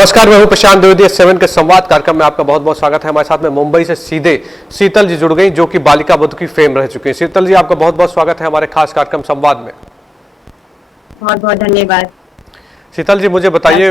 नमस्कार, मैं हूं प्रशांत द्विवेदी। 7 के संवाद कार्यक्रम में आपका बहुत बहुत स्वागत है। हमारे साथ में मुंबई से सीधे शीतल जी जुड़ गई, जो कि बालिका बुद्ध की फेम रह चुकी है। शीतल जी, आपका बहुत बहुत स्वागत है हमारे खास कार्यक्रम संवाद में। बहुत बहुत धन्यवाद। शीतल जी, मुझे बताइए।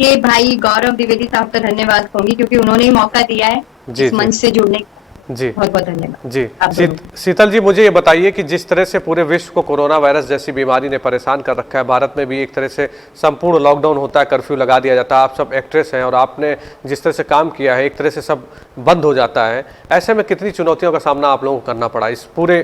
ये भाई गौरव द्विवेदी साहब का धन्यवाद होंगी, क्योंकि उन्होंने ही मौका दिया है जी इस मंच से जुड़ने का। जी बहुत बहुत धन्यवाद जी। शीतल जी, मुझे ये बताइए कि जिस तरह से पूरे विश्व को कोरोना वायरस जैसी बीमारी ने परेशान कर रखा है, भारत में भी एक तरह से संपूर्ण लॉकडाउन होता है, कर्फ्यू लगा दिया जाता है। आप सब एक्ट्रेस हैं और आपने जिस तरह से काम किया है, एक तरह से सब बंद हो जाता है। ऐसे में कितनी चुनौतियों का सामना आप लोगों को करना पड़ा इस पूरे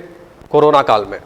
कोरोना काल में?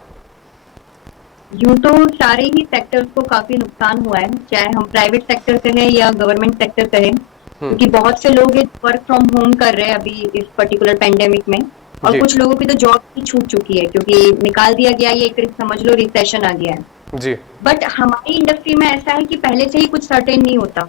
यूं तो सारे ही सेक्टर्स को काफी नुकसान हुआ है, चाहे हम प्राइवेट सेक्टर कहें या गवर्नमेंट सेक्टर कहें, क्योंकि बहुत से लोग वर्क फ्रॉम होम कर रहे हैं अभी इस पर्टिकुलर पेंडेमिक में, और कुछ लोगों की तो जॉब भी छूट चुकी है क्योंकि निकाल दिया गया, ये एक समझ लो रिसेशन आ गया है जी। बट हमारी इंडस्ट्री में ऐसा है कि पहले से ही कुछ सर्टेन नहीं होता।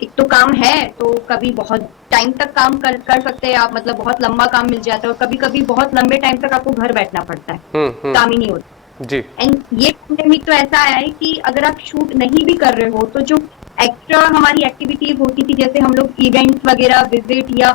एक तो काम है तो कभी बहुत टाइम तक काम कर सकते हैं आप, मतलब बहुत लंबा काम मिल जाता है, और कभी कभी बहुत लंबे टाइम तक आपको घर बैठना पड़ता है, काम ही नहीं होता जी। एंड ये पेंडेमिक तो ऐसा आया है कि अगर आप शूट नहीं भी कर रहे हो तो जो एक्स्ट्रा हमारी एक्टिविटीज होती थी, जैसे हम लोग इवेंट्स वगैरह, विजिट या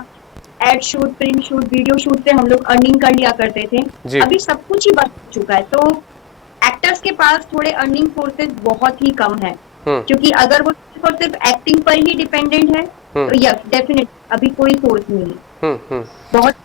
ad shoot, print shoot, video shoot से हम लोग अर्निंग कर लिया करते थे, अभी सब कुछ ही बंद हो चुका है। तो एक्टर्स के पास थोड़े अर्निंग सोर्सेज बहुत ही कम है, क्योंकि अगर वो सिर्फ और सिर्फ एक्टिंग पर ही डिपेंडेंट है तो यस डेफिनेट अभी कोई सोर्स नहीं है। बहुत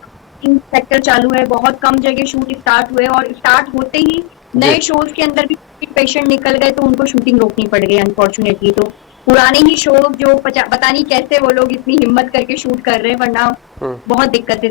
सेक्टर चालू है, बहुत कम जगह शूट स्टार्ट हुए, और स्टार्ट होते ही नए शोज के अंदर भी पेशेंट निकल गए तो उनको शूटिंग रोकनी पड़ गई अनफॉर्चुनेटली। तो पुराने ही शो जो पता नहीं कैसे वो लोग इतनी हिम्मत करके शूट कर रहे हैं, वरना बहुत दिक्कतें।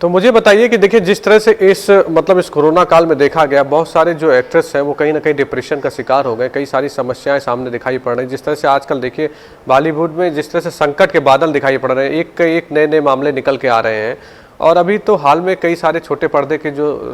तो मुझे बताइए कि देखिए, जिस तरह से इस कोरोना काल में देखा गया, बहुत सारे जो एक्ट्रेस हैं वो कहीं ना कहीं डिप्रेशन का शिकार हो गए, कई सारी समस्याएं सामने दिखाई पड़ रही हैं। जिस तरह से आजकल देखिए बॉलीवुड में जिस तरह से संकट के बादल दिखाई पड़ रहे हैं, एक नए नए मामले निकल के आ रहे हैं, और अभी तो हाल में कई सारे छोटे पर्दे के जो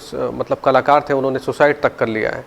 कलाकार थे उन्होंने सुसाइड तक कर लिया है।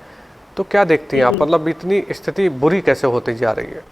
तो क्या देखती हैं आप, मतलब इतनी स्थिति बुरी कैसे होती जा रही है?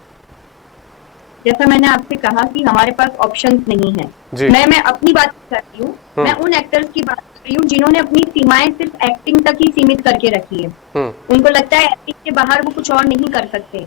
जैसा मैंने आपसे कहा कि हमारे पास ऑप्शंस नहीं है। मैं अपनी बात कर रही हूँ, मैं उन एक्टर्स की बात कर रही हूँ जिन्होंने अपनी सीमाएं सिर्फ एक्टिंग तक ही सीमित करके रखी है। उनको लगता है एक्टिंग के बाहर वो कुछ और नहीं कर सकते।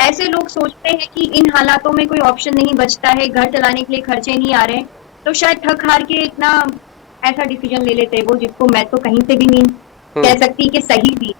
ऐसे लोग सोचते हैं कि इन हालातों में कोई ऑप्शन नहीं बचता है, घर चलाने के लिए खर्चे नहीं आ रहे, तो शायद थक हार के इतना ऐसा डिसीजन ले लेते वो, जिसको मैं तो कहीं से भी नहीं कह सकती कि सही भी,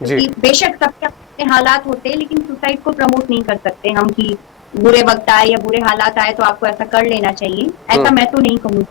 क्योंकि बेशक सबके अपने हालात होते हैं, लेकिन सुसाइड को प्रमोट नहीं कर सकते हम कि बुरे वक्त आए या बुरे हालात आए तो आपको ऐसा कर लेना चाहिए, ऐसा मैं तो नहीं कहूँगी।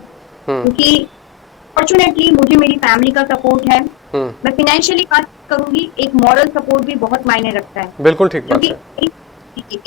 क्योंकि फॉर्चुनेटली मुझे मेरी फैमिली का सपोर्ट है, मैं फाइनेंशियली बात करूंगी, एक मॉरल सपोर्ट भी बहुत मायने रखता है। बिल्कुल ठीक बात है।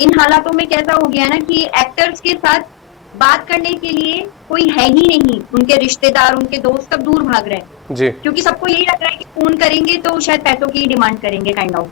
इन हालातों में कैसा हो गया ना कि एक्टर्स के साथ बात करने के लिए कोई है ही नहीं, उनके रिश्तेदार, उनके दोस्त सब दूर भाग रहे हैं जी, क्योंकि सबको यही लग रहा है कि फोन करेंगे तो शायद पैसों की डिमांड करेंगे काइंड ऑफ।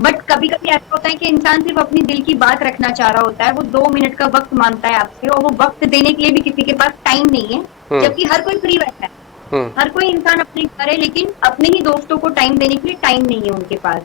बट कभी कभी ऐसा होता है कि इंसान सिर्फ अपनी दिल की बात रखना चाह रहा होता है, वो 2 मिनट का वक्त मांगता है आपसे, और वो वक्त देने के लिए भी किसी के पास टाइम नहीं है, जबकि हर कोई फ्री बैठा है, हर कोई इंसान अपने घर है, लेकिन अपने ही दोस्तों को टाइम देने के लिए टाइम नहीं है उनके पास।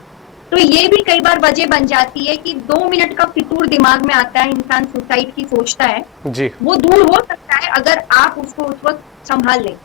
तो ये भी कई बार वजह बन जाती है कि 2 मिनट का फितूर दिमाग में आता है, इंसान सुसाइड की सोचता है जी। वो दूर हो सकता है अगर आप उसको उस वक्त संभाल लें,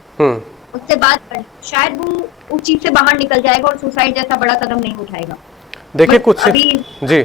उससे बात करें, शायद वो उस चीज से बाहर निकल जाएगा और सुसाइड जैसा बड़ा कदम नहीं उठाएगा। देखिए कुछ अभी जी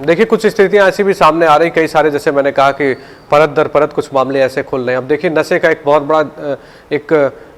देखिए कुछ स्थितियां ऐसी भी सामने आ रही, कई सारे, जैसे मैंने कहा कि परत दर परत कुछ मामले ऐसे खुल रहे हैं। अब देखिए नशे का एक बहुत बड़ा एक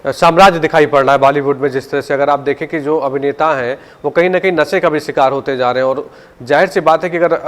साम्राज्य दिखाई पड़ रहा है बॉलीवुड में। जिस तरह से अगर आप देखें कि जो अभिनेता हैं वो कहीं ना कहीं नशे का भी शिकार होते जा रहे हैं, और जाहिर सी बात है कि अगर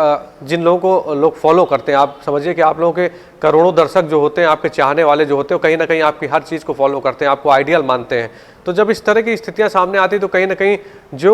जिन लोगों को लोग फॉलो करते हैं, आप समझिए कि आप लोगों के करोड़ों दर्शक जो होते हैं, आपके चाहने वाले जो होते हैं, कहीं ना कहीं आपकी हर चीज़ को फॉलो करते हैं, आपको आइडियल मानते हैं। तो जब इस तरह की स्थितियां सामने आती तो कहीं ना कहीं जो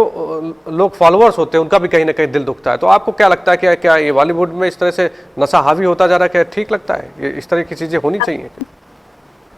लोग फॉलोअर्स होते हैं उनका भी कहीं ना कहीं दिल दुखता है। तो आपको क्या लगता है कि क्या ये बॉलीवुड में इस तरह से नशा हावी होता जा रहा है? क्या ठीक लगता है? ये इस तरह की चीज़ें होनी चाहिए?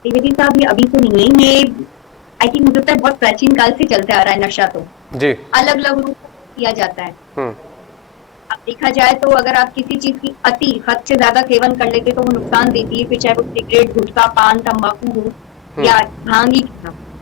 त्रिवेदी साहब, ये अभी तो नहीं है, ये आई थिंक मुझे लगता है बहुत प्राचीन काल से चलते आ रहा है। नशा तो जी अलग अलग रूप किया जाता है। अब देखा जाए तो अगर आप किसी चीज की अति हद से ज्यादा सेवन कर लेते तो वो नुकसान देती है, फिर चाहे वो सिगरेट, गुटखा, पान, तंबाकू हो या भांग ही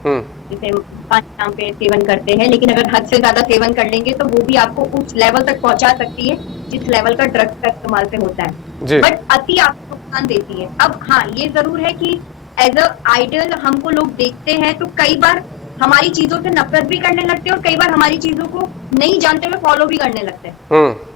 जैसे नाम पे सेवन करते हैं, लेकिन अगर हद से ज्यादा सेवन कर लेंगे तो वो भी आपको उस लेवल तक पहुंचा सकती है जिस लेवल का ड्रग्स का इस्तेमाल से होता है, बट अति आपको नुकसान देती है। अब हाँ, ये जरूर है कि एज अ आइडल हमको लोग देखते हैं तो कई बार हमारी चीजों से नफरत भी करने लगते हैं और कई बार हमारी चीजों को नहीं जानते हुए फॉलो भी करने लगते हैं।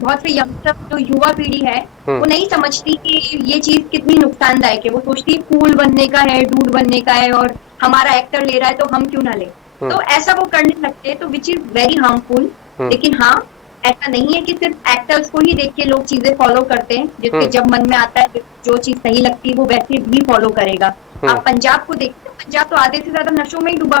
बहुत से यंगस्टर, जो युवा पीढ़ी है, वो नहीं समझती कि ये चीज कितनी नुकसानदायक है। वो सोचती है कूल बनने का है, डूड बनने का है, और हमारा एक्टर ले रहा है तो हम क्यों ना ले। तो ऐसा वो करने लगते हैं, तो विच इज वेरी हार्मफुल। लेकिन हाँ, ऐसा नहीं है कि सिर्फ एक्टर्स को ही देख के लोग चीजें फॉलो करते हैं। जिसके जब मन में आता है जो चीज सही लगती है वो वैसे भी फॉलो करेगा। आप पंजाब को देखते हैं, पंजाब तो आधे से ज्यादा नशों में ही डूबा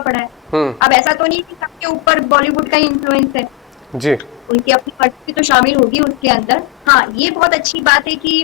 पड़ा है। अब ऐसा तो नहीं कि सबके ऊपर बॉलीवुड का इन्फ्लुएंस है जी, उनकी अपनी मर्जी तो शामिल होगी उसके अंदर। हाँ, ये बहुत अच्छी बात है कि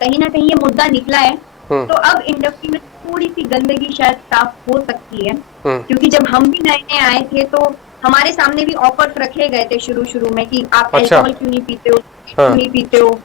कहीं ना कहीं ये मुद्दा निकला है, तो अब इंडस्ट्री में थोड़ी सी गंदगी शायद साफ हो सकती है। क्योंकि जब हम भी नए नए आए थे तो हमारे सामने भी ऑफर्स रखे गए थे शुरू में कि आप अल्कोहल क्यों नहीं पीते हो, क्यों नहीं पीते हो,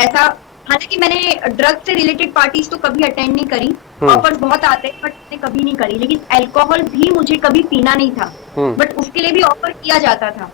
ऐसा। हालांकि मैंने ड्रग से रिलेटेड पार्टीज तो कभी अटेंड नहीं करी, ऑफर्स बहुत आते हैं बट मैंने कभी नहीं करी। लेकिन अल्कोहल भी मुझे कभी पीना नहीं था, बट उसके लिए भी ऑफर किया जाता था।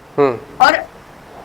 और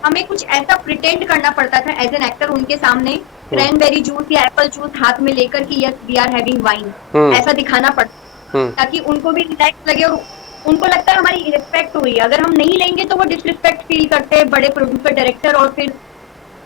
हमें कुछ ऐसा प्रिटेंड करना पड़ता था एज एन एक्टर उनके सामने, क्रैनबेरी जूस या एप्पल जूस हाथ में लेकर कि yes we are having wine, ऐसा दिखाना पड़ता ताकि उनको भी रिलैक्स लगे और उनको लगता है हमारी रिस्पेक्ट हो रही है। अगर हम नहीं लेंगे तो वो डिसरिस्पेक्ट फील करते हैं बड़े प्रोड्यूसर, डायरेक्टर, और फिर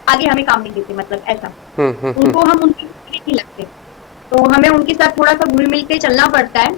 आगे हमें काम नहीं देते। मतलब ऐसा उनको हम उनकी नहीं लगते, तो हमें उनके साथ थोड़ा सा घुल मिल के चलना पड़ता है।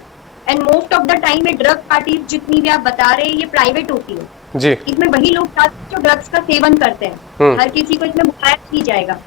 And most of the time में ड्रग पार्टीज जितनी भी आप बता रहे हैं ये प्राइवेट होती है जी। इसमें वही लोग जो ड्रग्स का सेवन करते हैं, हर किसी को इसमें बुलाया नहीं जाएगा,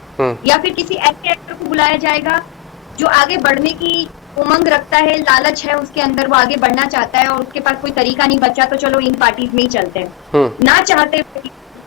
या फिर किसी ऐसे एक्टर को बुलाया जाएगा जो आगे बढ़ने की उमंग रखता है, लालच है उसके अंदर, वो आगे बढ़ना चाहता है और उसके पास कोई तरीका नहीं बचा तो चलो इन पार्टीज में ही चलते हैं। ना चाहते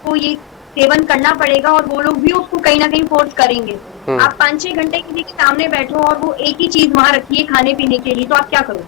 को ये सेवन करना पड़ेगा और वो लोग भी उसको कहीं ना कहीं फोर्स करेंगे। आप 5-6 घंटे किसी के सामने बैठो और वो एक ही चीज वहां रखी है खाने पीने के लिए, तो आप क्या करो?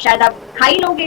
शायद आप खा ही लोगे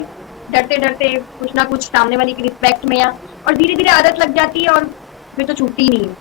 डरते डरते कुछ ना कुछ सामने वाले की रिस्पेक्ट में, या और धीरे धीरे आदत लग जाती है और फिर तो छूटती ही नहीं है।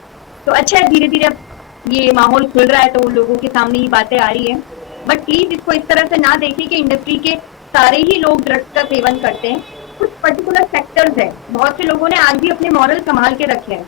तो अच्छा है, धीरे धीरे अब ये माहौल खुल रहा है तो लोगों के सामने ये बातें आ रही है। बट प्लीज इसको इस तरह से ना देखिए कि इंडस्ट्री के सारे ही लोग ड्रग्स का सेवन करते हैं। कुछ पर्टिकुलर सेक्टर्स है, बहुत से लोगों ने आज भी अपने मॉरल संभाल के रखे हैं।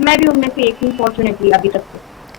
मैं भी उनमें से एक हूँ फॉर्चुनेटली अभी तक।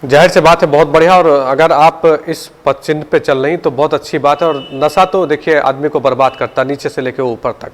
जाहिर सी बात है, बहुत बढ़िया। और अगर आप इस पथ चिन्ह पे चल रही तो बहुत अच्छी बात है। और नशा तो देखिए आदमी को बर्बाद करता, नीचे से लेकर ऊपर तक।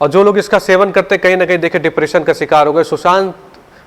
और जो लोग इसका सेवन करते कहीं ना कहीं देखिए डिप्रेशन का शिकार हो गए। सुशांत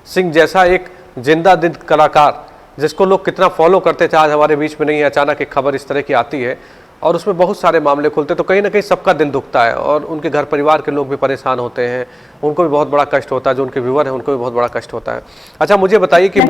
सिंह जैसा एक जिंदा दिल कलाकार जिसको लोग कितना फॉलो करते थे, आज हमारे बीच में नहीं है। अचानक एक खबर इस तरह की आती है और उसमें बहुत सारे मामले खुलते, तो कहीं ना कहीं सबका दिल दुखता है और उनके घर परिवार के लोग भी परेशान होते हैं, उनको भी बहुत बड़ा कष्ट होता है, जो उनके व्यूअर हैं उनको भी बहुत बड़ा कष्ट होता है। अच्छा, मुझे बताइए कि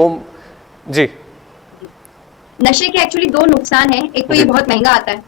जी, नशे के एक्चुअली 2 नुकसान हैं। एक तो ये बहुत महंगा आता है,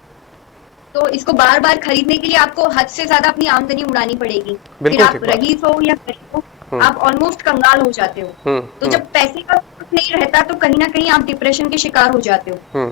तो इसको बार बार खरीदने के लिए आपको हद से ज्यादा अपनी आमदनी उड़ानी पड़ेगी। फिर आप रईस हो या गरीब हो, आप ऑलमोस्ट कंगाल हो जाते हो। तो जब पैसे का नहीं रहता तो कहीं ना कहीं आप डिप्रेशन के शिकार हो जाते हो।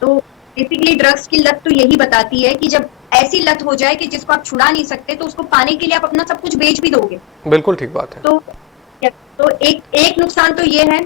तो बेसिकली ड्रग्स की लत तो यही बताती है कि जब ऐसी लत हो जाए कि जिसको आप छुड़ा नहीं सकते, तो उसको पाने के लिए आप अपना सब कुछ बेच भी दोगे। बिल्कुल ठीक बात है। तो एक नुकसान तो ये है।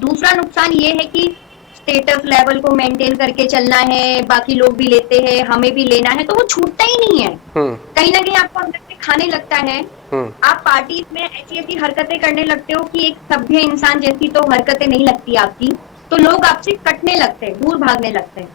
दूसरा नुकसान ये है कि स्टेटस लेवल को मेंटेन करके चलना है, बाकी लोग भी लेते हैं, हमें भी लेना है, तो वो छूटता ही नहीं है। कहीं ना कहीं आपको अंदर से खाने लगता है। आप पार्टीज में ऐसी हरकतें करने लगते हो कि एक सभ्य इंसान जैसी तो हरकतें नहीं लगती आपकी, तो लोग आपसे कटने लगते हैं, दूर भागने लगते हैं।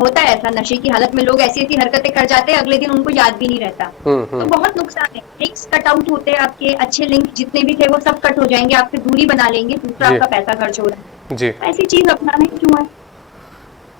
होता है ऐसा, नशे की हालत में लोग ऐसी हरकतें कर जाते हैं, अगले दिन उनको याद भी नहीं रहता। तो बहुत नुकसान है। लिंक्स कट आउट होते हैं, आपके अच्छे लिंक जितने भी थे वो सब कट हो जाएंगे, आपसे दूरी बना लेंगे, दूसरा आपका पैसा खर्च हो रहा है जी। ऐसी चीज अपनाने क्यों है?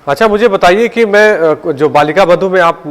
अच्छा, मुझे बताइए कि मैं जो बालिका बधू में आप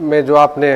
में जो आपने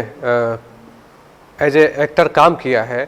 एज ए एक्टर काम किया है,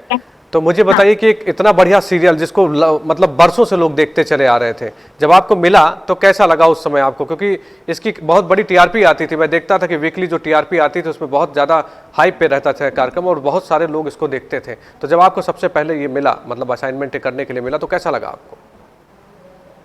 तो मुझे बताइए कि एक इतना बढ़िया सीरियल जिसको मतलब बरसों से लोग देखते चले आ रहे थे, जब आपको मिला तो कैसा लगा उस समय आपको? क्योंकि इसकी बहुत बड़ी टीआरपी आती थी, मैं देखता था कि वीकली जो टीआरपी आती थी उसमें बहुत ज़्यादा हाइप पे रहता था कार्यक्रम और बहुत सारे लोग इसको देखते थे। तो जब आपको सबसे पहले ये मिला, मतलब असाइनमेंट करने के लिए मिला, तो कैसा लगा आपको?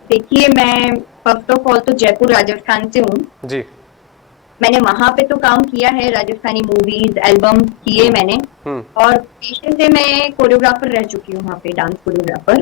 देखिए, मैं फर्स्ट ऑफ ऑल तो जयपुर राजस्थान से हूँ जी। मैंने वहां पे तो काम किया है, राजस्थानी मूवीज, एल्बम किए मैंने, और पेशे से मैं कोरियोग्राफर रह चुकी हूँ वहाँ पे, डांस कोरियोग्राफर।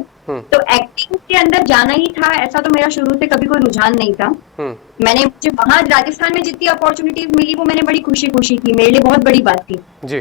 तो एक्टिंग के अंदर जाना ही था, ऐसा तो मेरा शुरू से कभी कोई रुझान नहीं था। मैंने मुझे वहाँ राजस्थान में जितनी अपॉर्चुनिटीज मिली वो मैंने बड़ी खुशी खुशी की, मेरे लिए बहुत बड़ी बात थी जी।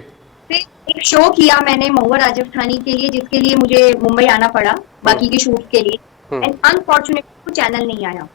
फिर एक शो किया मैंने महुआ राजस्थानी के लिए, जिसके लिए मुझे मुंबई आना पड़ा बाकी के शूट के लिए, एंड अनफॉर्चुनेटली वो चैनल नहीं आया।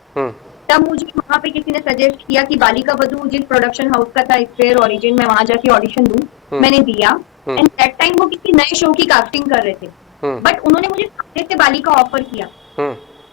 तब मुझे वहाँ पे किसी ने सजेस्ट किया कि बालिका वधू जिस प्रोडक्शन हाउस का था स्फेयर ओरिजिन, मैं वहां जाके ऑडिशन दूं। मैंने दिया एंड दैट टाइम वो किसी नए शो की कास्टिंग कर रहे थे, बट उन्होंने मुझे सामने से बालिका ऑफर किया।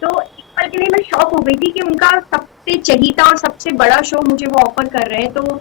तो एक पल के लिए मैं शॉक हो गई थी कि उनका सबसे चहीता और सबसे बड़ा शो मुझे वो ऑफर कर रहे हैं। तो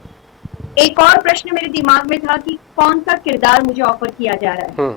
एक और प्रश्न मेरे दिमाग में था कि कौन सा किरदार मुझे ऑफर किया जा रहा है।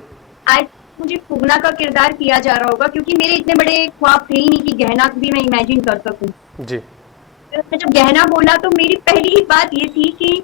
आज मुझे फुगना का किरदार किया जा रहा होगा, क्योंकि मेरे इतने बड़े ख्वाब थे ही नहीं कि गहना भी मैं इमेजिन कर सकूं जी। तो जब गहना बोला तो मेरी पहली ही बात ये थी कि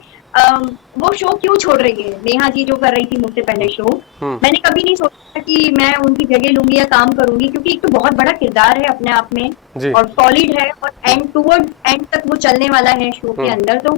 वो शो क्यों छोड़ रही है नेहा जी जो कर रही थी मुझसे पहले शो। मैंने कभी नहीं सोचा कि मैं उनकी जगह लूंगी या काम करूंगी, क्योंकि एक तो बहुत बड़ा किरदार है अपने आप में और सॉलिड है और एंड टूवर्ड एंड तक वो चलने वाला है शो के अंदर। तो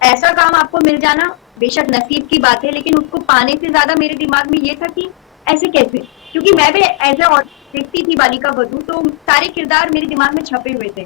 ऐसा काम आपको मिल जाना बेशक नसीब की बात है, लेकिन उसको पाने से ज्यादा मेरे दिमाग में ये था कि ऐसे कैसे, क्योंकि मैं भी एज ए देखती थी बालिका वधू, तो सारे किरदार मेरे दिमाग में छपे हुए थे।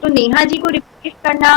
तो नेहा जी को रिप्लेस करना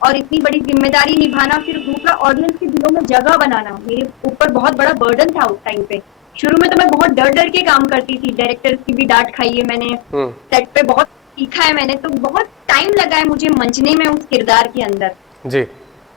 और इतनी बड़ी जिम्मेदारी निभाना, फिर दूसरा ऑडियंस के दिलों में जगह बनाना, मेरे ऊपर बहुत बड़ा बर्डन था उस टाइम पे। शुरू में तो मैं बहुत डर डर के काम करती थी, डायरेक्टर्स की भी डांट खाई है मैंने, सेट पे बहुत सीखा है मैंने, तो बहुत टाइम लगा है मुझे मंचने में उस किरदार के अंदर जी।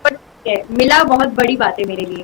पर मिला बहुत बड़ी बात है मेरे लिए।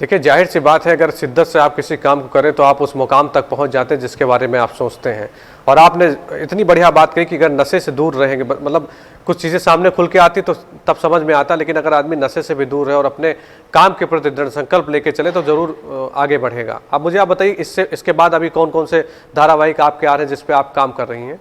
देखिए जाहिर सी बात है, अगर शिद्दत से आप किसी काम को करें तो आप उस मुकाम तक पहुंच जाते हैं जिसके बारे में आप सोचते हैं। और आपने इतनी बढ़िया बात कही कि अगर नशे से दूर रहेंगे, मतलब कुछ चीज़ें सामने खुल के आती तो तब समझ में आता, लेकिन अगर आदमी नशे से भी दूर रहे और अपने काम के प्रति दृढ़ संकल्प लेके चले तो जरूर आगे बढ़ेगा। अब मुझे आप बताइए इसके बाद अभी कौन कौन से धारावाहिक आपके आ रहे हैं जिसपे आप काम कर रही हैं?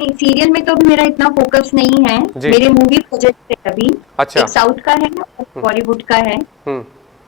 सीरियल में तो मेरा इतना फोकस नहीं है, मेरे मूवी प्रोजेक्ट है अभी। अच्छा। एक साउथ का है और बॉलीवुड का है।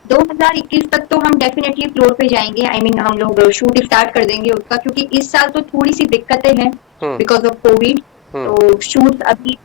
2021 तक तो हम डेफिनेटली फ्लोर पे जाएंगे। I mean, हम लोग शूट स्टार्ट कर देंगे उसका, क्योंकि इस साल तो थोड़ी सी दिक्कतें हैं बिकॉज ऑफ कोविड। तो शूट अभी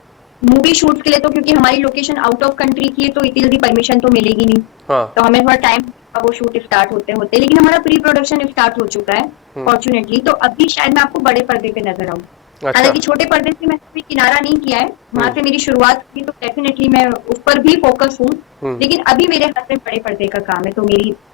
मूवी शूट के लिए तो, क्योंकि हमारी लोकेशन आउट ऑफ कंट्री की है, तो इतनी जल्दी परमिशन तो मिलेगी नहीं। तो हमें थोड़ा टाइम वो शूट स्टार्ट होते, लेकिन हमारा प्री प्रोडक्शन स्टार्ट हो चुका है फॉर्चुनेटली। तो अभी शायद मैं आपको बड़े पर्दे पे नजर आऊँ। हालांकि छोटे पर्दे से मैंने अभी किनारा नहीं किया है, वहां से मेरी शुरुआत की, तो डेफिनेटली मैं उस पर भी फोकस हूँ, लेकिन अभी मेरे हाथ में बड़े पर्दे का काम है, तो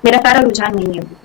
मेरा सारा रुझान नहीं है अभी।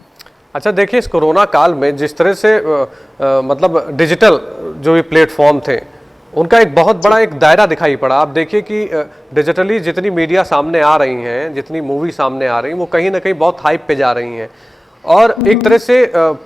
अच्छा, देखिए इस कोरोना काल में जिस तरह से मतलब डिजिटल जो भी प्लेटफॉर्म थे उनका एक बहुत बड़ा एक दायरा दिखाई पड़ा। आप देखिए कि डिजिटली जितनी मीडिया सामने आ रही हैं, जितनी मूवी सामने आ रही हैं, वो कहीं ना कहीं बहुत हाइप पे जा रही हैं और एक तरह से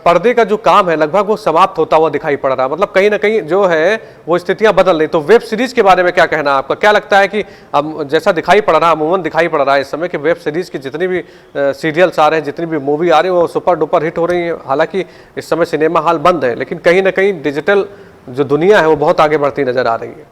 पर्दे का जो काम है लगभग वो समाप्त होता हुआ दिखाई पड़ रहा है। मतलब कहीं ना कहीं जो है वो स्थितियां बदल रही। तो वेब सीरीज के बारे में क्या कहना है आपका? क्या लगता है कि अब जैसा दिखाई पड़ रहा है, अमूमन दिखाई पड़ रहा है इस समय कि वेब सीरीज की जितनी भी सीरियल्स आ रहे हैं, जितनी भी मूवी आ रही है वो सुपर डुपर हिट हो रही है। हालांकि इस समय सिनेमा हॉल बंद है, लेकिन कहीं ना कहीं डिजिटल जो दुनिया है वो बहुत आगे बढ़ती नजर आ रही है।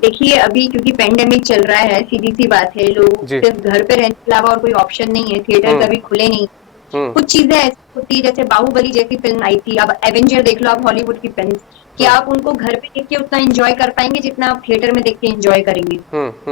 देखिए अभी क्योंकि पेंडेमिक चल रहा है, सीधी सी बात है, लोग सिर्फ घर पे रहने के अलावा और कोई ऑप्शन नहीं है, थिएटर कभी खुले नहीं। कुछ चीजें ऐसी होती है, जैसे बाहुबली जैसी फिल्म आई थी, अब एवेंजर देख लो आप, हॉलीवुड की फिल्म, कि आप उनको घर पे देख के उतना एंजॉय कर पाएंगे जितना आप थिएटर में देख के एंजॉय करेंगे।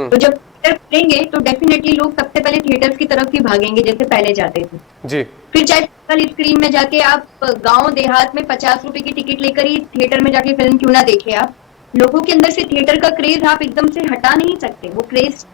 तो जब थिएटर खुलेंगे तो डेफिनेटली लोग सबसे पहले थिएटर्स की तरफ ही भागेंगे जैसे पहले जाते थे जी। फिर चाहे सिंगल स्क्रीन में जाके आप गाँव देहात में 50 रुपए की टिकट लेकर ही थिएटर में जाके फिल्म क्यों ना देखे आप, लोगों के अंदर से थिएटर का क्रेज आप एकदम से हटा नहीं सकते। वो क्रेज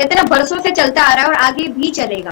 इतना बरसों से चलता आ रहा है और आगे भी चलेगा।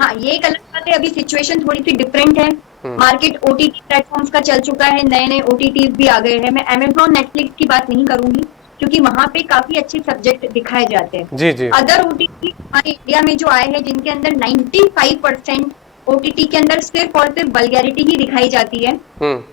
हाँ, ये एक अलग बात है, अभी सिचुएशन थोड़ी सी डिफरेंट है। मार्केट ओटीटी प्लेटफॉर्म्स का चल चुका है, नए नए ओटीटीज भी आ गए हैं। मैं अमेज़न नेटफ्लिक्स की बात नहीं करूंगी क्योंकि वहां पे काफी अच्छे सब्जेक्ट दिखाए जाते हैं जी जी। अदर ओटीटी हमारे इंडिया में जो आए हैं जिनके अंदर 95% ओटीटी के अंदर सिर्फ और सिर्फ वल्गैरिटी ही दिखाई जाती है।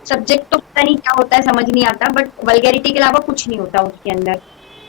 सब्जेक्ट तो पता नहीं क्या होता है, समझ नहीं आता, बट वल्गैरिटी के अलावा कुछ नहीं होता उसके अंदर।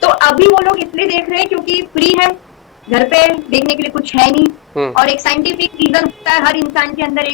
तो अभी वो लोग इसलिए देख रहे हैं क्योंकि फ्री है, घर पे देखने के लिए कुछ है नहीं, और एक साइंटिफिक रीजन होता है। हर इंसान के अंदर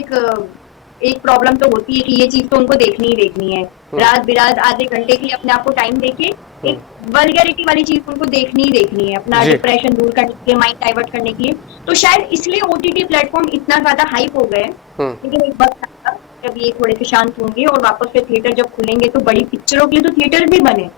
एक प्रॉब्लम तो होती है कि ये चीज तो उनको देखनी ही देखनी है, रात बिरात आधे घंटे के लिए अपने आप को टाइम देके एक वल्गैरिटी वाली चीज उनको देखनी ही देखनी है, अपना डिप्रेशन दूर करने के लिए, माइंड डाइवर्ट करने के लिए। तो शायद इसलिए ओटीटी प्लेटफॉर्म इतना ज्यादा हाइप हो गए। लेकिन एक वक्त आएगा जब ये थोड़े से शांत होंगे और वापस से थिएटर जब खुलेंगे तो बड़ी पिक्चरों के लिए तो थिएटर भी बने।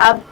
अब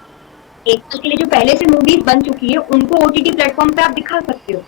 एक साल के लिए जो पहले से मूवीज बन चुकी है उनको ओटीटी प्लेटफॉर्म पे आप दिखा सकते हो,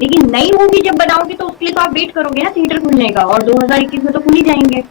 लेकिन नई मूवी जब बनाओगे तो उसके लिए तो आप वेट करोगे ना थिएटर खुलने का, और 2021 में तो खुल ही जाएंगे,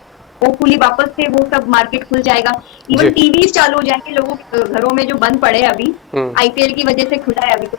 वो खुली वापस से वो सब मार्केट खुल जाएगा। इवन टीवी चालू हो जाएंगे, लोगों के घरों में जो बंद पड़े अभी आईपीएल की वजह से खुला है अभी तो,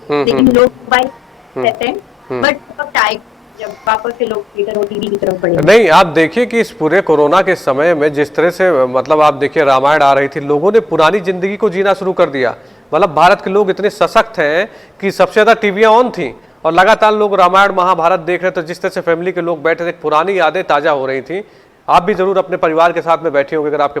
लेकिन लोग मोबाइल रहते हैं। बट वक्त आएगा जब वापस से लोग थिएटर और टीवी की तरफ बढ़े। नहीं, आप देखिए कि इस पूरे कोरोना के समय में जिस तरह से मतलब आप देखिए रामायण आ रही थी, लोगों ने पुरानी जिंदगी को जीना शुरू कर दिया। मतलब भारत के लोग इतने सशक्त हैं कि सबसे ज्यादा टीवियां ऑन थी और लगातार लोग रामायण महाभारत देख रहे थे। जिस तरह से फैमिली के लोग बैठे थे, पुरानी यादें ताजा हो रही थी। आप भी जरूर अपने परिवार के साथ में बैठे होंगे, अगर आपके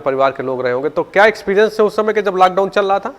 परिवार के लोग रहे होंगे तो। क्या एक्सपीरियंस है उस समय के जब लॉकडाउन चल रहा था?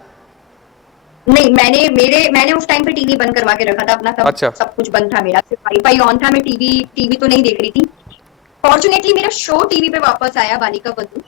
नहीं, मैंने उस टाइम पे टीवी बंद करवा के रखा था अपना, सब कुछ बंद था मेरा, सिर्फ वाईफाई ऑन था। मैं टीवी तो नहीं देख रही थी। फॉर्चुनेटली मेरा शो टीवी पे वापस आया, बालिका वधू,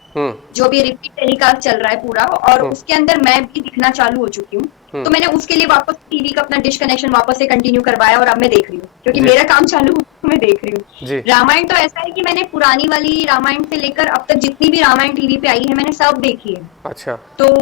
जो भी रिपीट टेलीकास्ट चल रहा है पूरा, और उसके अंदर मैं भी दिखना चालू हो चुकी हूँ। तो मैंने उसके लिए वापस टीवी का अपना डिश कनेक्शन वापस से कंटिन्यू करवाया और अब मैं देख रही हूँ, क्योंकि मेरा काम चालू मैं देख रही हूँ। रामायण तो ऐसा है कि मैंने पुरानी वाली रामायण से लेकर अब तक जितनी भी रामायण टीवी पे आई है मैंने सब देखी है। अच्छा। तो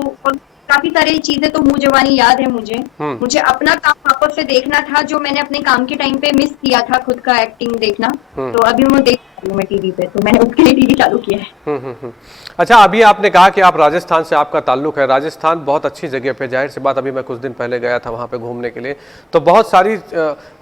काफी सारी चीजें तो मुंह जवानी याद है मुझे अपना काम वापस से देखना था, जो मैंने अपने काम के टाइम पे मिस किया था, खुद का एक्टिंग देखना। तो अभी मैं देख रही हूँ मैं टीवी पे, तो मैंने उसके लिए टीवी चालू किया है। अच्छा, अभी आपने कहा कि आप राजस्थान से आपका ताल्लुक है। राजस्थान बहुत अच्छी जगह पे, जाहिर सी बात, अभी मैं कुछ दिन पहले गया था वहाँ पे घूमने के लिए, तो बहुत सारी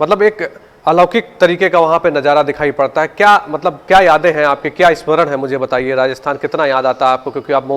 मतलब एक अलौकिक तरीके का वहाँ पे नज़ारा दिखाई पड़ता है। क्या मतलब क्या यादें हैं आपके, क्या स्मरण है, मुझे बताइए। राजस्थान कितना याद आता है आपको, क्योंकि आप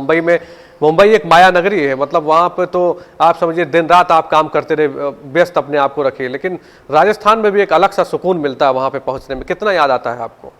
मुंबई एक माया नगरी है। मतलब वहाँ पे तो आप समझिए दिन रात आप काम करते रहे, व्यस्त अपने आप को रखिए, लेकिन राजस्थान में भी एक अलग सा सुकून मिलता है वहाँ पे पहुँचने में। कितना याद आता है आपको?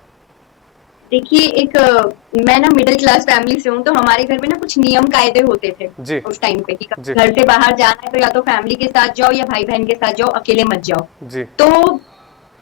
देखिए, मैं ना मिडिल क्लास फैमिली से हूँ, तो हमारे घर में ना कुछ नियम कायदे होते थे उस टाइम पे, कि घर से बाहर जाना है तो या तो फैमिली के साथ जाओ या भाई बहन के साथ जाओ, अकेले मत जाओ। तो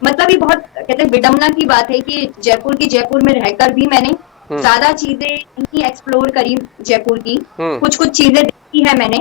मतलब ये बहुत कहते हैं विडम्बना की बात है कि जयपुर में रहकर भी मैंने ज्यादा चीजें नहीं एक्सप्लोर करी जयपुर की। कुछ चीजें देखी है मैंने,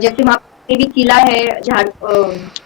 जैसे वहाँ पे भी किला है,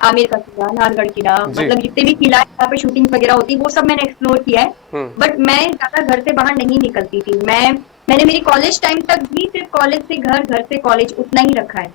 आमेर का किला, नाहरगढ़ किला, मतलब जितने भी किला है जहाँ पे शूटिंग वगैरह होती है वो सब मैंने एक्सप्लोर किया है। बट मैं ज्यादा घर से बाहर नहीं निकलती थी। मैंने मेरी कॉलेज टाइम तक भी सिर्फ कॉलेज से घर से कॉलेज उतना ही रखा है।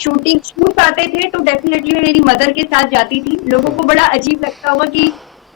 शूटिंग शूट आते थे तो डेफिनेटली मैं मेरी मदर के साथ जाती थी। लोगों को बड़ा अजीब लगता होगा कि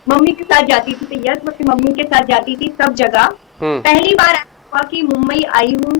मम्मी के साथ जाती थी, तो यस, मैं मम्मी के साथ जाती थी सब जगह। पहली बार ऐसा हुआ कि मुंबई आई हूँ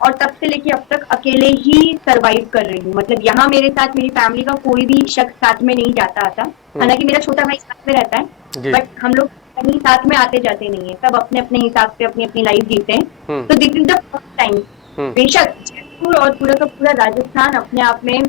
और तब से लेके अब तक अकेले ही सरवाइव कर रही हूँ। मतलब यहाँ मेरे साथ मेरी फैमिली का कोई भी शख्स साथ में नहीं जाता आता। हालांकि मेरा छोटा भाई साथ में रहता है, बट हम लोग कहीं साथ में आते जाते नहीं है, सब अपने अपने हिसाब से अपनी अपनी लाइफ जीते हैं। तो this is the first time. बेशक जयपुर और पूरा का पूरा राजस्थान अपने आप में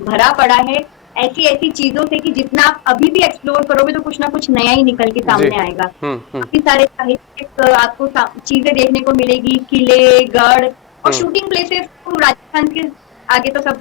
भरा पड़ा है ऐसी चीजों से कि जितना आप अभी भी एक्सप्लोर करोगे तो कुछ ना कुछ नया ही निकल के सामने आएगा। काफी सारे साहित्यिक आपको चीजें देखने को मिलेगी, किले, गढ़ और शूटिंग प्लेसेस। तो राजस्थान के आगे तो सब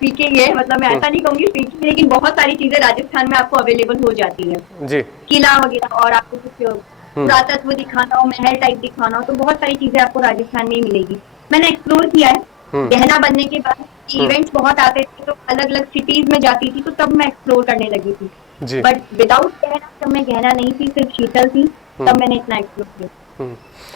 फीके ही है, मतलब मैं ऐसा नहीं कहूंगी फीके, लेकिन बहुत सारी चीजें राजस्थान में आपको अवेलेबल हो जाती है, किला वगैरह, और आपको कुछ पुरातत्व दिखाना हो, महल टाइप दिखाना हो, तो बहुत सारी चीजें आपको राजस्थान में ही मिलेगी। मैंने एक्सप्लोर किया है। गहना बनने के बाद इवेंट्स बहुत आते थे, तो अलग अलग सिटीज में जाती थी, तो तब मैं एक्सप्लोर करने लगी थी। बट विदाउट गहना, जब मैं गहना नहीं थी, सिर्फ शीतल थी, तब मैंने इतना एक्सप्लोर किया।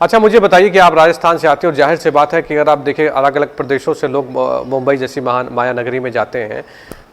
अच्छा, मुझे बताइए कि आप राजस्थान से आते हो, जाहिर सी बात है कि अगर आप देखें अलग अलग प्रदेशों से लोग मुंबई जैसी महान माया नगरी में जाते हैं,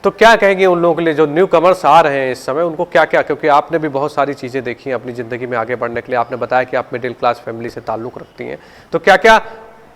तो क्या कहेंगे उन लोगों के लिए जो न्यू कमर्स आ रहे हैं इस समय, उनको क्या क्या, क्योंकि आपने भी बहुत सारी चीज़ें देखी हैं अपनी ज़िंदगी में आगे बढ़ने के लिए। आपने बताया कि आप मिडिल क्लास फैमिली से ताल्लुक़ रखती हैं, तो क्या क्या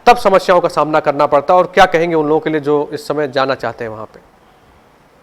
तब समस्याओं का सामना करना पड़ता है, और क्या कहेंगे उन लोगों के लिए जो इस समय जाना चाहते हैं वहाँ पे?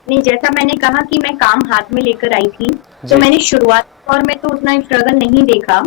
नहीं, जैसा मैंने कहा कि मैं काम हाथ में लेकर आई थी, तो मैंने शुरुआत और मैं तो उतना स्ट्रगल नहीं देखा।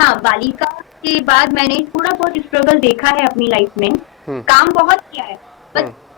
हाँ, बालिका के बाद मैंने थोड़ा बहुत स्ट्रगल देखा है अपनी लाइफ में। काम बहुत किया है,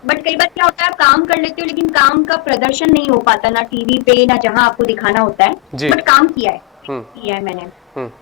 बट कई बार क्या होता है, आप काम कर लेते हो लेकिन काम का प्रदर्शन नहीं हो पाता, ना टीवी पे ना जहाँ आपको दिखाना होता है, बट काम किया है मैंने।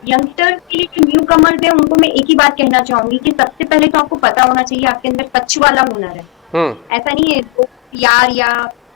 यंगस्टर के लिए जो न्यू कमर्स है उनको मैं एक ही बात कहना चाहूंगी कि सबसे पहले तो आपको पता होना चाहिए आपके अंदर टच वाला हुनर है। ऐसा नहीं है यार या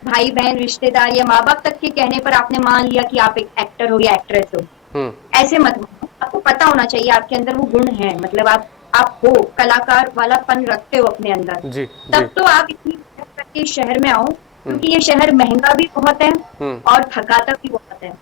भाई बहन रिश्तेदार या माँ बाप तक के कहने पर आपने मान लिया कि आप एक एक्टर हो या एक्ट्रेस हो, ऐसे मत। आपको पता होना चाहिए आपके अंदर वो गुण है, मतलब आप हो, कलाकार वाला फन रखते हो अपने अंदर, तब तो आप इतनी शहर में आओ, क्योंकि ये शहर महंगा भी बहुत है और थकाता भी बहुत है।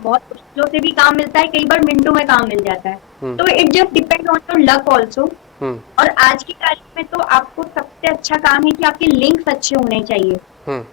बहुत मुश्किलों से भी काम मिलता है, कई बार मिनटों में काम मिल जाता है। तो it just depend on your luck also. और आज की तारीख में तो आपको सबसे अच्छा काम है कि आपके लिंक्स अच्छे होने चाहिए।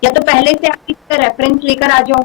या तो पहले से आप किसी का रेफरेंस लेकर आ जाओ,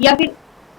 या फिर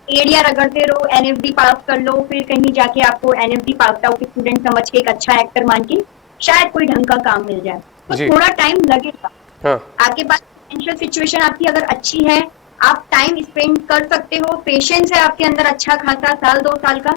एरिया रगड़ते रहो, एनएफडी पास कर लो, फिर कहीं जाके आपको एनएफडी पास आउट स्टूडेंट समझ के एक अच्छा एक्टर मान के शायद कोई ढंग का काम मिल जाए। तो थोड़ा टाइम लगेगा। आपके पास फाइनेंशियल सिचुएशन आपकी अगर अच्छी है आप टाइम स्पेंड कर सकते हो, पेशेंस है आपके अंदर अच्छा खासा, साल 2 साल का,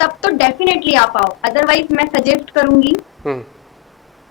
तब तो डेफिनेटली आप आओ। अदरवाइज मैं सजेस्ट करूंगी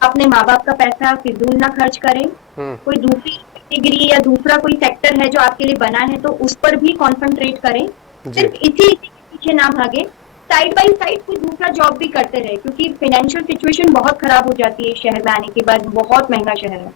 अपने माँ बाप का पैसा फिजूल ना खर्च करें। कोई दूसरी डिग्री या दूसरा कोई सेक्टर है जो आपके लिए बना है तो उस पर भी कॉन्सेंट्रेट करें। सिर्फ इसी के पीछे ना भागे, साइड बाय साइड कोई दूसरा जॉब भी करते रहे, क्योंकि फाइनेंशियल सिचुएशन बहुत खराब हो जाती है शहर में आने के बाद, बहुत महंगा शहर है।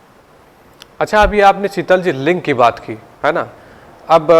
अच्छा, अभी आपने शीतल जी लिंक की बात की है ना, अब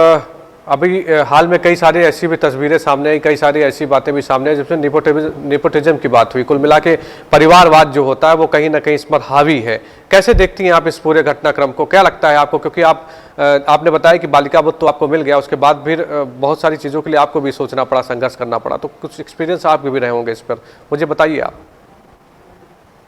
अभी हाल में कई सारी ऐसी भी तस्वीरें सामने आई, कई सारी ऐसी बातें भी सामने आई जिसमें नेपोटिज्म की बात हुई। कुल मिला के परिवारवाद जो होता है वो कहीं ना कहीं इस पर हावी है। कैसे देखती हैं आप इस पूरे घटनाक्रम को, क्या लगता है आपको? क्योंकि आपने बताया कि बालिका बुथ तो आपको मिल गया, उसके बाद फिर बहुत सारी चीज़ों के लिए आपको भी सोचना पड़ा, संघर्ष करना पड़ा, तो कुछ एक्सपीरियंस आपके भी रहे होंगे इस पर, मुझे बताइए आप।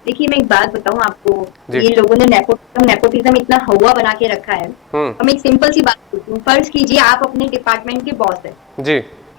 देखिए मैं एक बात बताऊं आपको, ये लोगों ने नेपोटिज्म इतना हवा बना के रखा है। हम एक सिंपल सी बात पूछूं, फर्ज कीजिए आप अपने डिपार्टमेंट के बॉस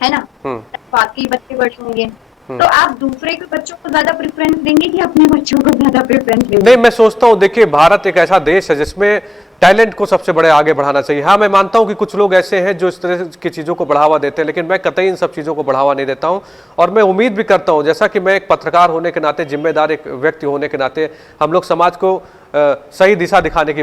है ना, तो आपके बच्चे बड़े होंगे, तो आप दूसरे के बच्चों को ज्यादा प्रेफरेंस देंगे कि अपने बच्चों को ज्यादा प्रेफरेंस देंगे? नहीं, मैं सोचता हूँ, देखिए भारत एक ऐसा देश है जिसमें टैलेंट को सबसे बड़े आगे बढ़ाना चाहिए। हाँ, मैं मानता हूँ कि कुछ लोग ऐसे हैं जो इस तरह की चीज़ों को बढ़ावा देते हैं, लेकिन मैं कतई इन सब चीज़ों को बढ़ावा नहीं देता हूँ। और मैं उम्मीद भी करता हूँ, जैसा कि मैं एक पत्रकार होने के नाते, जिम्मेदार एक व्यक्ति होने के नाते, हम लोग समाज को सही दिशा दिखाने की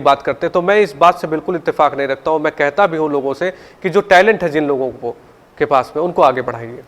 बात करते हैं, तो मैं इस बात से बिल्कुल इत्तेफाक नहीं रखता हूँ। मैं कहता भी हूँ लोगों से कि जो टैलेंट है जिन लोगों को के पास में, उनको आगे बढ़ाइए।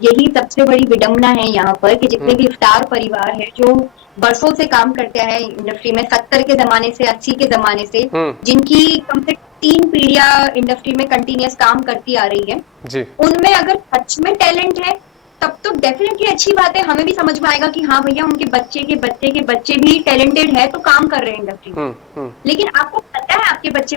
यही सबसे बड़ी विडंबना है यहाँ पर कि जितने भी इफ्तार परिवार है जो बरसों से काम करते हैं इंडस्ट्री में, 70 के जमाने से, 80 के जमाने से, जिनकी कम से 3 पीढ़ियां इंडस्ट्री में कंटिन्यूस काम करती आ रही है जी। उनमें अगर सच में टैलेंट है तब तो डेफिनेटली अच्छी बात है, हमें भी समझ में आएगा कि हाँ भैया उनके बच्चे के बच्चे के बच्चे भी टैलेंटेड है तो काम कर रहे हैं इंडस्ट्री में। लेकिन आपको पता है आपके बच्चे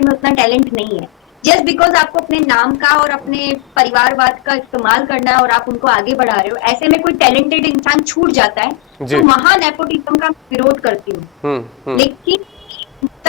में उतना टैलेंट नहीं है, जस्ट बिकॉज आपको अपने नाम का और अपने परिवारवाद का इस्तेमाल करना है और आप उनको आगे बढ़ा रहे हो, ऐसे में कोई टैलेंटेड इंसान छूट जाता है तो वहां नेपोटिज्म का विरोध करती हूँ। लेकिन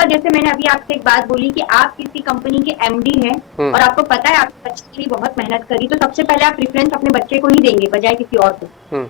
जैसे मैंने अभी आपसे एक बात बोली कि आप किसी कंपनी के एमडी हैं और आपको पता है आपके बच्चे के लिए बहुत मेहनत करी, तो सबसे पहले आप प्रेफरेंस अपने बच्चे को ही देंगे बजाय किसी और को।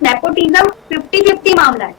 नेपोटिज्म 50-50 मामला है,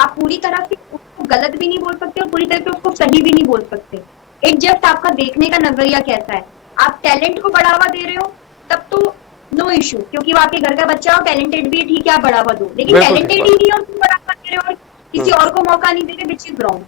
आप पूरी तरह से उसको गलत भी नहीं बोल सकते और पूरी तरह से उसको सही भी नहीं बोल सकते। एक जस्ट आपका देखने का नजरिया कैसा है। आप टैलेंट को बढ़ावा दे रहे हो तब तो नो इशू, क्योंकि वो आपके घर का बच्चा हो, टैलेंटेड भी है, ठीक है आप बढ़ावा दो, लेकिन टैलेंटेड ही नहीं और बढ़ावा दे रहे हो, किसी और को मौका नहीं दे रहे, विच इज रॉन्ग।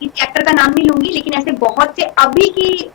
इस चैप्टर का नाम नहीं लूंगी, लेकिन ऐसे बहुत से अभी की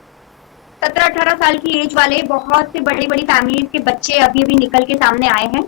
17-18 साल की एज वाले बहुत से बड़ी बड़ी फैमिलीज के बच्चे अभी अभी निकल के सामने आए हैं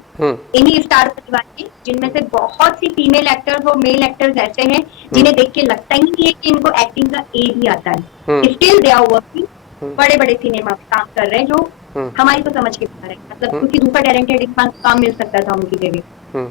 इन्हीं स्टार परिवार के, जिनमें से बहुत सी फीमेल एक्टर्स और मेल एक्टर्स ऐसे हैं जिन्हें देख के लगता ही नहीं है कि इनको एक्टिंग का ए भी आता है। स्टिल दे आर वर्किंग, बड़े बड़े सिनेमा में काम कर रहे हैं जो हमारी तो समझ के बाहर है, मतलब किसी दूसरा टैलेंटेड इंसान को काम मिल सकता था उनकी जगह।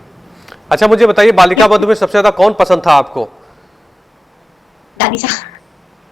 अच्छा, मुझे बताइए बालिका बधू में सबसे ज्यादा कौन पसंद था आपको?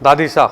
दादी सा।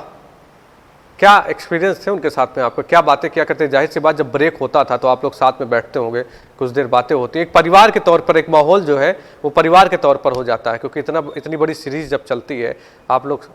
क्या एक्सपीरियंस थे उनके साथ में आपको, क्या बातें क्या करते? जाहिर सी बात, जब ब्रेक होता था तो आप लोग साथ में बैठते होंगे, कुछ देर बातें होती हैं, एक परिवार के तौर पर एक माहौल जो है वो परिवार के तौर पर हो जाता है, क्योंकि इतनी बड़ी सीरीज जब चलती है आप लोग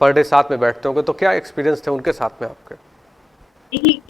पर डे साथ में बैठते होंगे, तो क्या एक्सपीरियंस थे उनके साथ में आपके? देखिए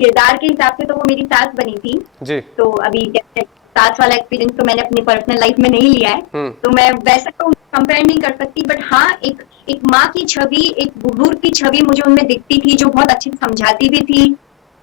किरदार के हिसाब से तो वो मेरी सास बनी थी जी, तो अभी सास वाला एक्सपीरियंस तो मैंने अपनी पर्सनल लाइफ में नहीं लिया है, तो मैं वैसा तो कंपेयर नहीं कर सकती, बट हाँ एक माँ की छवि, एक बुजुर्ग की छवि मुझे उनमें दिखती थी, जो बहुत अच्छी समझाती भी थी,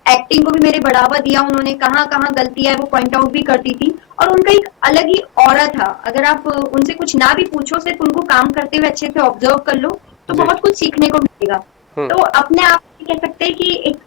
एक्टिंग को भी मेरे बढ़ावा दिया उन्होंने, कहाँ कहाँ गलती है वो पॉइंट आउट भी करती थी, और उनका एक अलग ही ऑरा था। अगर आप उनसे कुछ ना भी पूछो, सिर्फ उनको काम करते हुए अच्छे से ऑब्जर्व कर लो तो बहुत कुछ सीखने को मिलेगा। तो अपने आप कह सकते हैं कि एक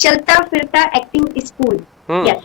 चलता फिरता एक्टिंग स्कूल, यस,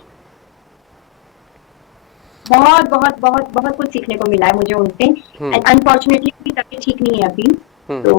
बहुत बहुत बहुत बहुत कुछ सीखने को मिला है मुझे उनसे। अनफॉर्चुनेटली मेरी तबीयत ठीक नहीं है अभी, तो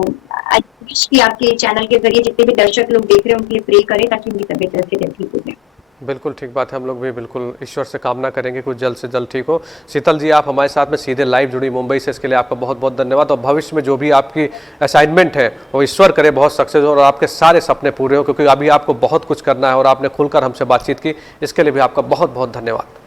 आई विश कि आपके चैनल के जरिए जितने भी दर्शक लोग देख रहे हैं उनके लिए प्रे करें ताकि उनकी तबीयत जल्द से ठीक हो जाए। बिल्कुल ठीक बात है, हम लोग भी बिल्कुल ईश्वर से कामना करेंगे कुछ जल्द से जल्द ठीक हो। शीतल जी, आप हमारे साथ में सीधे लाइव जुड़ी मुंबई से, इसके लिए आपका बहुत बहुत धन्यवाद, और भविष्य में जो भी आपकी असाइनमेंट है वो ईश्वर करे बहुत सक्सेस हो और आपके सारे सपने पूरे हो, क्योंकि अभी आपको बहुत कुछ करना है और आपने खुलकर हमसे बातचीत की, इसके लिए भी आपका बहुत बहुत धन्यवाद।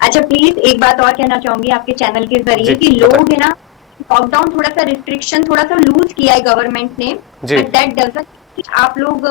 अच्छा, प्लीज एक बात और कहना चाहूंगी आपके चैनल के जरिए कि लोग है ना, लॉकडाउन थोड़ा सा रिस्ट्रिक्शन थोड़ा सा लूज किया है गवर्नमेंट ने, बट दैट डजंट आप लोग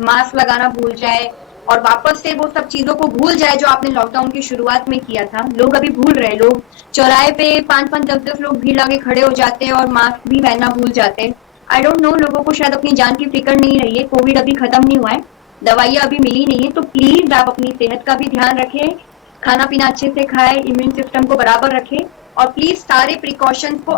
मास्क लगाना भूल जाए और वापस से वो सब चीजों को भूल जाए जो आपने लॉकडाउन की शुरुआत में किया था। लोग अभी भूल रहे हैं, लोग चौराहे पे 5-5, 10-10 लोग भीड़ लगे खड़े हो जाते हैं और मास्क भी पहनना भूल जाते हैं। आई डोंट नो, लोगों को शायद अपनी जान की फिक्र नहीं रही है, कोविड अभी खत्म नहीं हुआ है, दवाइयाँ अभी मिली नहीं है, तो प्लीज आप अपनी सेहत का भी ध्यान रखें, खाना पीना अच्छे से खाएं, इम्यून सिस्टम को बराबर रखें, और प्लीज सारे प्रिकॉशंस को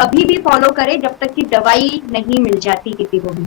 अभी भी फॉलो करें जब तक कि दवाई नहीं मिल जाती किसी को भी।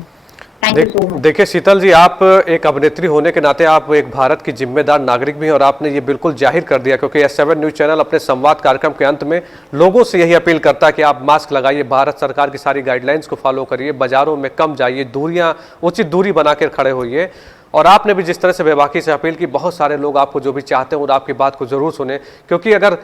देखिए शीतल जी, आप एक अभिनेत्री होने के नाते आप एक भारत की जिम्मेदार नागरिक भी हैं और आपने ये बिल्कुल जाहिर कर दिया, क्योंकि S7 न्यूज चैनल अपने संवाद कार्यक्रम के अंत में लोगों से यही अपील करता है कि आप मास्क लगाइए, भारत सरकार की सारी गाइडलाइंस को फॉलो करिए, बाजारों में कम जाइए, दूरियां उचित दूरी बनाकर खड़े होइए। और आपने भी जिस तरह से बेबाकी से अपील की, बहुत सारे लोग आपको जो भी चाहते हैं और आपकी बात को जरूर सुने, क्योंकि अगर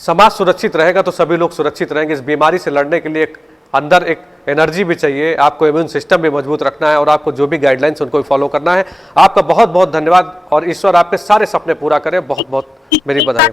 समाज सुरक्षित रहेगा तो सभी लोग सुरक्षित रहेंगे। इस बीमारी से लड़ने के लिए अंदर एक एनर्जी भी चाहिए, आपको इम्यून सिस्टम भी मजबूत रखना है और आपको जो भी गाइडलाइंस उनको फॉलो करना है। आपका बहुत बहुत धन्यवाद और ईश्वर आपके सारे सपने पूरा करे। बहुत बहुत मेरी बधाई।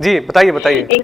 जी बताइए बताइए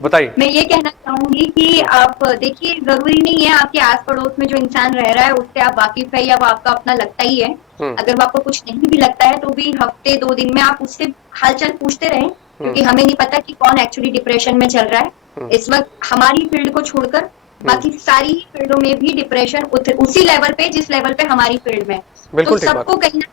बताइए। मैं ये कहना चाहूंगी कि आप देखिए, जरूरी नहीं है आपके आस पड़ोस में जो इंसान रह रहा है उससे आप वाकिफ है या वो आपका अपना लगता ही है। अगर वो आपको कुछ नहीं भी लगता है तो भी हफ्ते 2 दिन में आप उससे हालचाल पूछते रहें, क्योंकि हमें नहीं पता कि कौन एक्चुअली डिप्रेशन में चल रहा है। इस वक्त हमारी फील्ड को छोड़कर बाकी सारी फील्डों में भी डिप्रेशन उसी लेवल पे जिस लेवल पे हमारी फील्ड में, तो सबको कहीं ना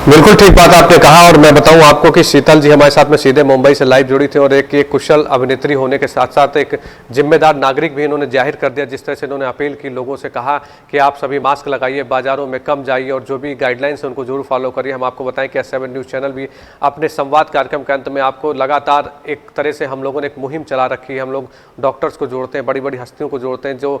बिल्कुल ठीक बात आपने कहा। और मैं बताऊं आपको कि शीतल जी हमारे साथ में सीधे मुंबई से लाइव जुड़ी थी और एक कुशल अभिनेत्री होने के साथ साथ एक जिम्मेदार नागरिक भी इन्होंने जाहिर कर दिया। जिस तरह से इन्होंने अपील की, लोगों से कहा कि आप सभी मास्क लगाइए, बाजारों में कम जाइए और जो भी गाइडलाइंस है उनको जरूर फॉलो करिए। हम आपको बताएं कि S7 न्यूज़ चैनल भी अपने संवाद कार्यक्रम के अंत में आपको लगातार एक तरह से हम लोगों ने एक मुहिम चला रखी है। हम लोग डॉक्टर्स को जोड़ते हैं, बड़ी बड़ी हस्तियों को जोड़ते हैं जो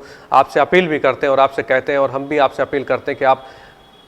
आपसे अपील भी करते हैं और आपसे कहते हैं, और हम भी आपसे अपील करते हैं कि आप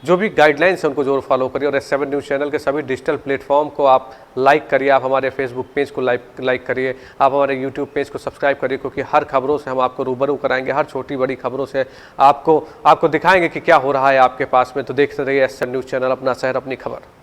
जो भी गाइडलाइंस है उनको जरूर फॉलो करिए। और S7 न्यूज़ चैनल के सभी डिजिटल प्लेटफॉर्म को आप लाइक करिए, आप हमारे फेसबुक पेज को लाइक करिए, आप हमारे यूट्यूब पेज को सब्सक्राइब करिए, क्योंकि हर खबरों से हम आपको रूबरू कराएंगे, हर छोटी बड़ी खबरों से आपको दिखाएंगे कि क्या हो रहा है आपके पास में। तो देखते रहिए S7 न्यूज़ चैनल, अपना शहर अपनी खबर।